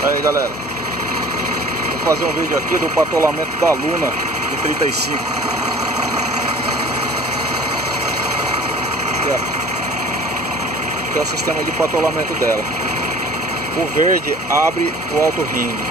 Aí galera, vou fazer um vídeo aqui do patolamento da Luna de 35. Aqui é o sistema de patolamento dela. O verde abre o alto ringue.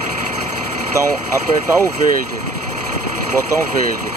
Então apertar o verde, botão verde.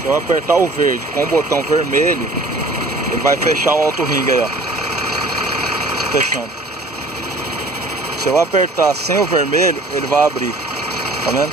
Se eu apertar o verde com o botão vermelho, ele vai fechar o alto ringue aí, ó. Fechando. Se eu apertar sem o vermelho, ele vai abrir. Tá vendo?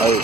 Aí.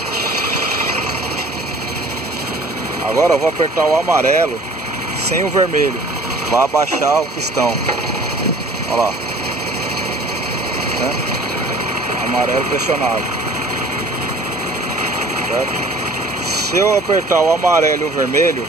Agora eu vou apertar o amarelo sem o vermelho. Vai abaixar o pistão. Olha lá. Né? Amarelo pressionado. Certo? Se eu apertar o amarelo e o vermelho,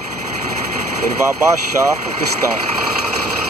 ele vai abaixar o pistão.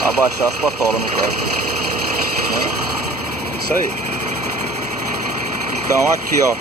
Abaixar as patolas no caso. Né? Isso aí. Então aqui, ó.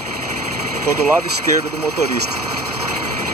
Eu tô do lado esquerdo do motorista.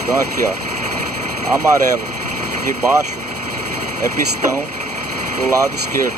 Então aqui, ó. Amarelo de baixo é pistão do lado esquerdo.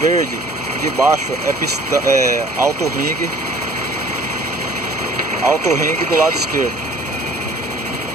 Verde de baixo é pistão, alto ringue do lado esquerdo.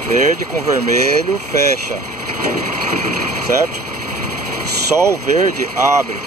Verde com vermelho fecha, certo? Só o verde abre,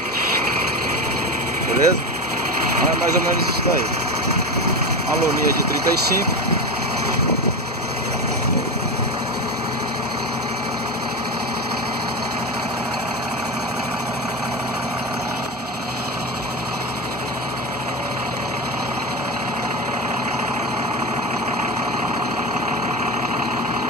beleza? É mais ou menos isso daí. Uma luninha de 35.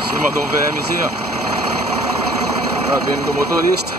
Em cima de um VMzinho, ó. Cabine do motorista.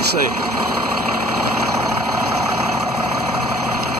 Isso aí.